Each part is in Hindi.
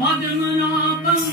पद्मनाभं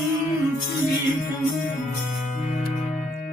सुरेशं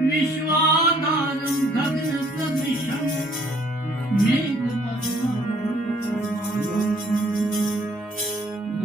विश्वाधारं गगनसदृशं मेघवर्णं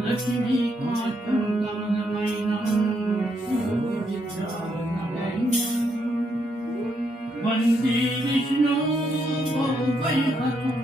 लक्ष्मीकान्तं कमलनयनं वन्दे विष्णु वैहरम्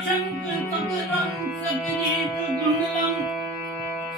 सशङ्कतपरं सकिरीटगुण्डलं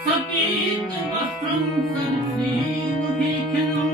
सपीतवस्त्रं सरसीरुभीषणं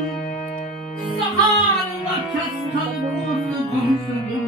सहारवक्षस्थलकोशवंशजं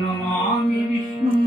नमामि विष्णुं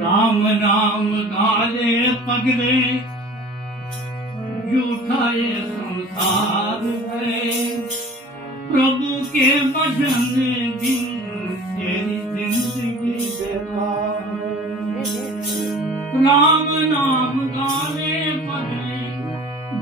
राम नाम गाले पगले झूठा ये संसार है प्रभु के भजन बिन तेरी जिंदगी बेकार राम नाम गाने पगले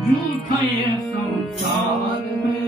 झूठा ये संसार है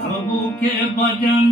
प्रभु के भजन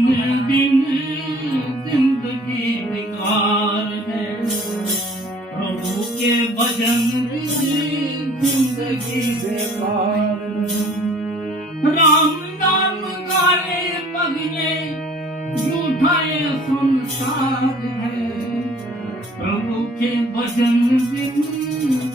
बिन जिंदगी बेकार है प्रभु के भजन जिंदगी बेकार राम नाम गाले पगले झूठा ये संसार है प्रभु के भजन बिन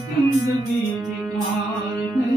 जिंदगी बेकार है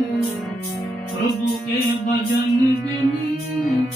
प्रभु के भजन बिन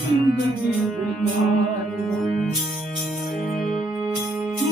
जिंदगी बेकार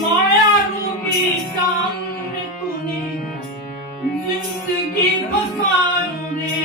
माया रूपी जान में तूने जिंदगी बसाओ रे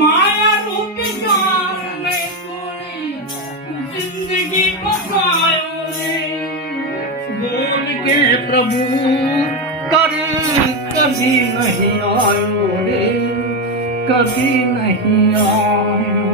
माया रूपी जान में तूने जिंदगी बसाओ रे बोल के प्रभु कर कभी नहीं आयो रे कभी नहीं आयो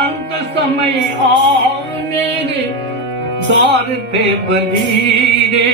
अंत समय आओ मेरे द्वार पे बलीरे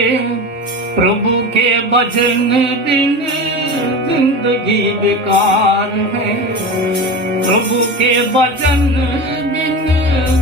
प्रभु के भजन बिन जिंदगी बेकार है प्रभु के भजन बिन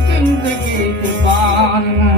जिंदगी बेकार है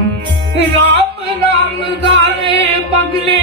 राम नाम गाने पगले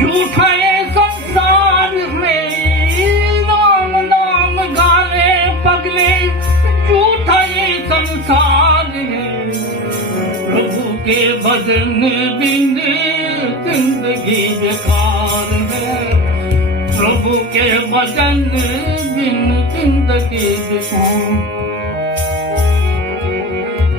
झूठा ये संसार में राम नाम गाने पगले झूठा ये संसार है प्रभु के भजन बिन जिंदगी बेकार है प्रभु के भजन बिन जिंदगी बेकार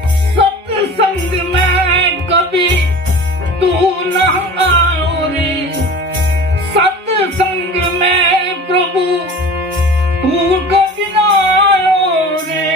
सत्संग में कभी तू न आयो रे सत्संग में प्रभु तू कभी न आयो रे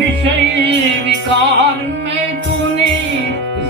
विषय विकार में तूने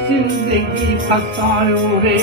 जिंदगी फसायो रे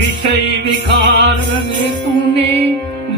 विषय विकार में तूने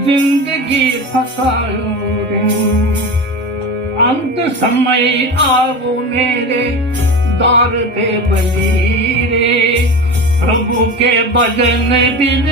जिंदगी फसायो रे अंत समय आओ मेरे द्वार पे बलीरे प्रभु के भजन बिन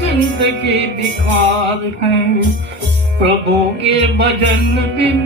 जिंदगी बेकार है प्रभु के भजन बिन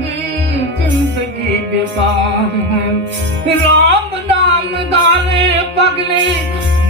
जिंदगी बेकार है राम नाम गाने पगले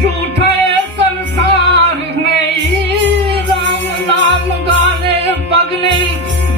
झूठे संसार में राम नाम गाने पगले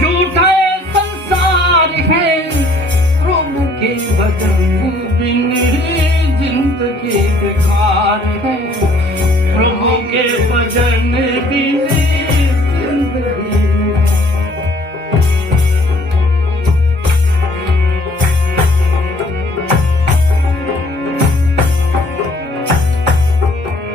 झूठे संसार है प्रभु के भजन बिन जिंदगी बेकार है प्रभु के भजन बिन जिंदगी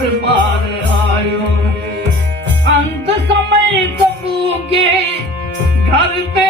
बार बार आयो अंत समय प्रभु के घर पे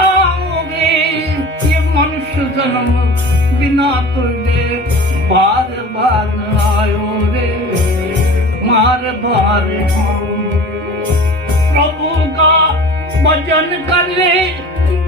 आओगे ये मनुष्य जन्म बिना तुझे बार बार आयो रे बार बार प्रभु का भजन कर ले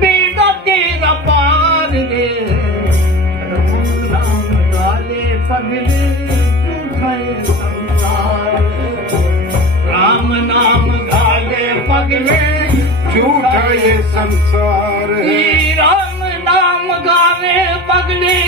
बेटा तेरा पार रे राम डाले पगले झूठे संसार राम नाम गाले पगले झूठा ये संसार है श्री राम नाम गावे पगले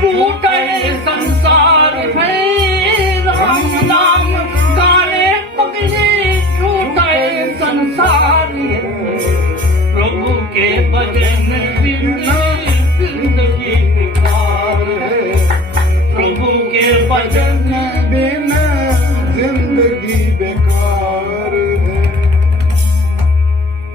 झूठे संसार है